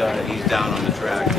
He's down on the track.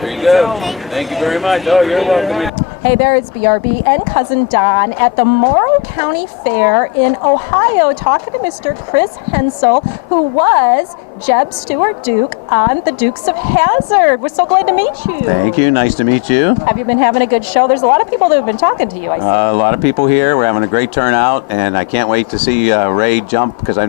There you go. Thank you very much. Oh, you're welcome. Hey there, it's BRB and Cousin Don at the Morrow County Fair in Ohio talking to Mr. Chris Hensel, who was Jeb Stuart Duke on the Dukes of Hazzard. We're so glad to meet you. Thank you. Nice to meet you. Have you been having a good show? There's a lot of people that have been talking to you, I see. A lot of people here. We're having a great turnout, and I can't wait to see Ray jump, because I've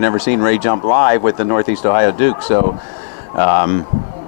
never seen Ray jump live with the Northeast Ohio Duke. So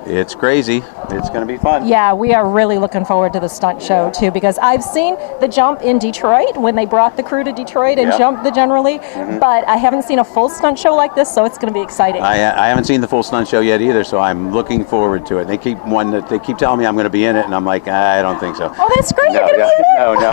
it's crazy. It's going to be fun. Yeah, we are really looking forward to the stunt show too, because I've seen the jump in Detroit when they brought the crew to Detroit and jumped the generally, but I haven't seen a full stunt show like this, so it's going to be exciting. I haven't seen the full stunt show yet either, so I'm looking forward to it. They keep telling me I'm going to be in it, and I'm like, I don't think so. Oh, that's great. You're going to be in it? No.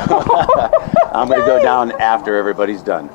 I'm going to go down after everybody's done.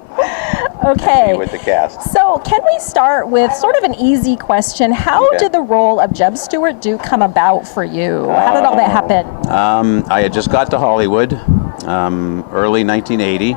Okay. With the cast. So can we start with sort of an easy question? How did the role of Jeb Stuart Duke come about for you? How did all that happen? I had just got to Hollywood early 1980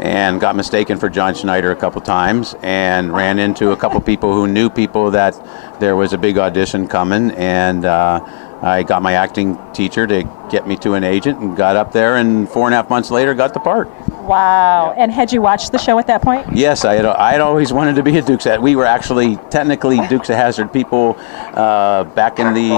and got mistaken for John Schneider a couple times and ran into a couple people who knew people that there was a big audition coming, and I got my acting teacher to get me to an agent and got up there, and 4.5 months later got the part. Wow. And had you watched the show at that point? Yes, I had always wanted to be a Dukes of Hazzard. We were actually technically Dukes of Hazzard people back in the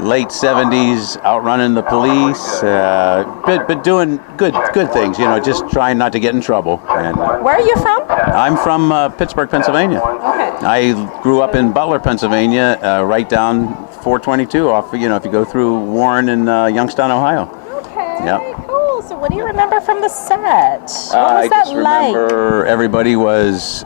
late 70s, outrunning the police, but doing good things, just trying not to get in trouble. And, where are you from? I'm from Pittsburgh, Pennsylvania. Okay. I grew up in Butler, Pennsylvania, right down 422 off, if you go through Warren and Youngstown, Ohio. Okay. Yep. Cool. So what do you remember from the set? What was I that just like? remember everybody was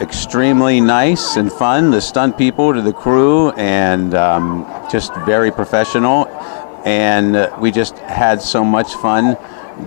extremely nice and fun, the stunt people to the crew, and just very professional. And we just had so much fun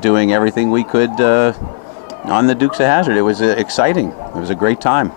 doing everything we could on the Dukes of Hazzard. It was exciting. It was a great time.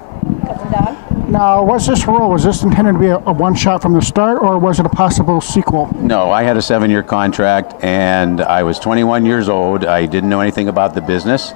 Cousin Don? Now, was this intended to be a one-shot from the start, or was it a possible sequel? No, I had a 7-year contract, and I was 21 years old. I didn't know anything about the business,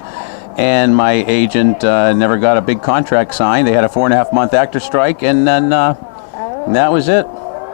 and my agent never got a big contract signed. They had a 4.5-month actor strike, and then that was it.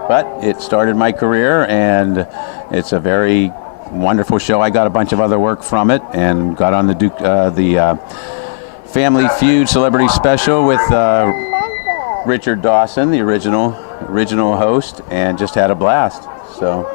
But it started my career, and it's a very wonderful show. I got a bunch of other work from it, and got on the Family Feud Celebrity Special with Richard Dawson, the original host, and just had a blast. So,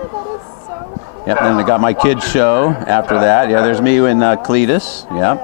yep. Then I got my kids show after that. Yeah, there's me and Cletus. Yep.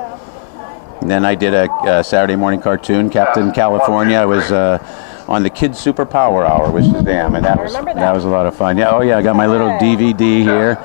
And then I did a Saturday morning cartoon, Captain California. I was on the Kids Super Power Hour with Shazam, and that was a lot of fun. Yeah. Oh yeah, I got my little DVD here,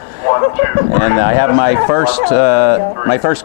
and I have my first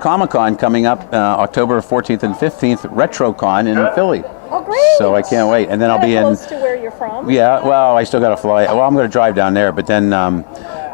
Comic-Con coming up October 14th and 15th, RetroCon in Philly. Oh, great. So I can't wait. And then I'll be in... close to where you're from? Yeah, well, I still got to fly. Well, I'm going to drive down there, but then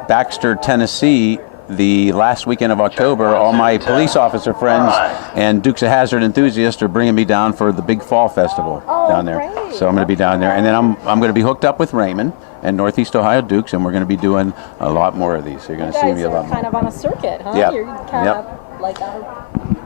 Baxter, Tennessee, the last weekend of October, all my police officer friends and Dukes of Hazzard enthusiasts are bringing me down for the big fall festival down there. Great. So I'm going to be down there. And then I'm going to be hooked up with Raymond and Northeast Ohio Dukes, and we're going to be doing a lot more of these. So you're going to see me a lot more. Kind of on a circuit, huh? Yep. You're kind of like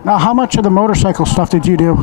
Now, how much of the motorcycle stuff did you do?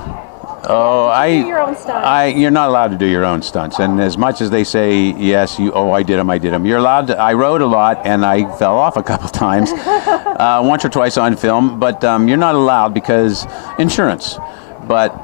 Oh, you do your own stunts? You're not allowed to do your own stunts. And as much as they say, yes, I did them. You're allowed to. I rode a lot, and I fell off a couple times, once or twice on film. But you're not allowed because insurance. But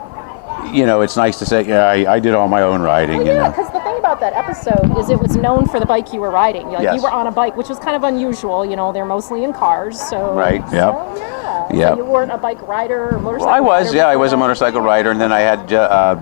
it's nice to say, yeah, I did all my own riding. Well, yeah, because the thing about that episode is it was known for the bike you were riding. Yes. You were on a bike, which was kind of unusual. They're mosely in cars. So right. Yep. So, yeah. Yep. So you weren't a bike rider or motorcycle rider? rider? I was a motorcycle rider, and then I had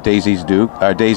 Daisy's Jeep. I drove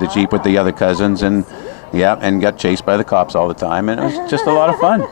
the Jeep with the other cousins, and got chased by the cops all the time, and it was just a lot of fun.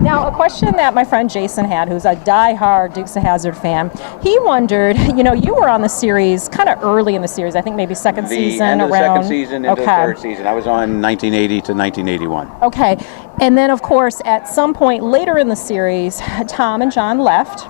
Now, a question that my friend Jason had, who's a die-hard Dukes of Hazzard fan, he wondered, you were on the series kind of early in the series, I think maybe second season end of the around. second season into the third season. I was on 1980 to 1981. Okay. And then, of course, at some point later in the series, Tom and John left,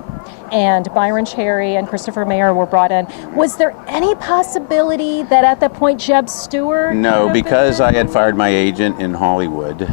and Byron Cherry and Christopher Mayer were brought in. Was there any possibility that at that point Jeb Stuart... No, because I had fired my agent in Hollywood.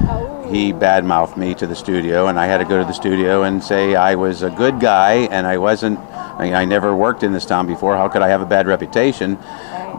He badmouthed me to the studio, and I had to go to the studio and say I was a good guy and I wasn't I never worked in this town before. How could I have a bad reputation?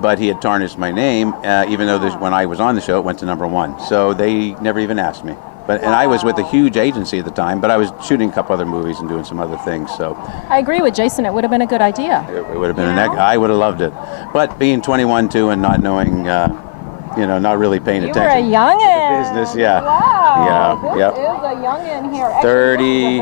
But he had tarnished my name, even though when I was on the show, it went to #1. So they never even asked me. And I was with a huge agency at the time, but I was shooting a couple other movies and doing some other things. So I agree with Jason. It would have been a good idea. it would have been I would have loved it. But being 21 too and not knowing, not really paying attention. You were a youngin'. To the business, yeah. Wow. Yeah. Yep. This is a youngin' here.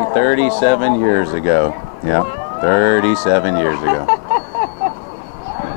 37 years ago. Yeah. 37 years ago.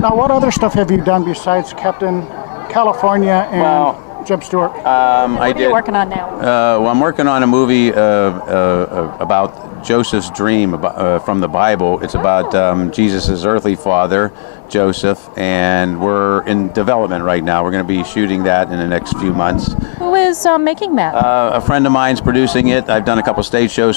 Now, what other stuff have you done besides Captain California and Jeb Stuart? What are you working on now? Well, I'm working on a movie about Joseph's dream from the Bible. It's about Jesus' earthly father, Joseph, and we're in development right now. We're going to be shooting that in the next few months. Who is making that? A friend of mine's producing it. I've done a couple stage shows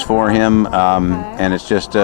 for him, and it's just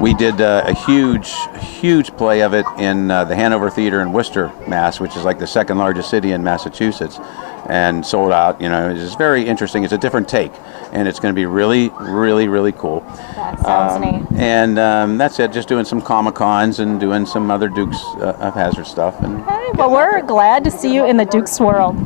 we did a huge play of it in the Hanover Theater in Worcester, Mass, which is like the second largest city in Massachusetts, and sold out. It's very interesting. It's a different take, and it's going to be really, really, really cool. That sounds neat. And that's it. Just doing some Comic-Cons and doing some other Dukes of Hazzard stuff. And Okay, well, we're glad to see you in the Dukes world.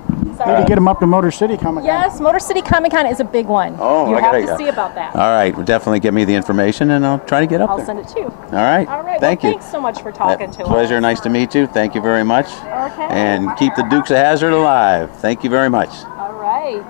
Maybe get them up to Motor City Comic-Con. Yes, Motor City Comic-Con is a big one. Oh, you I have gotta to go. see about that. All right, well, definitely get me the information, and I'll try to get up I'll there. send it to you. All right. All right. Thank well, you. Thanks so much for talking to us. Pleasure. Nice to meet you. Thank you very much. Okay. And keep the Dukes of Hazzard alive. Thank you very much. All right.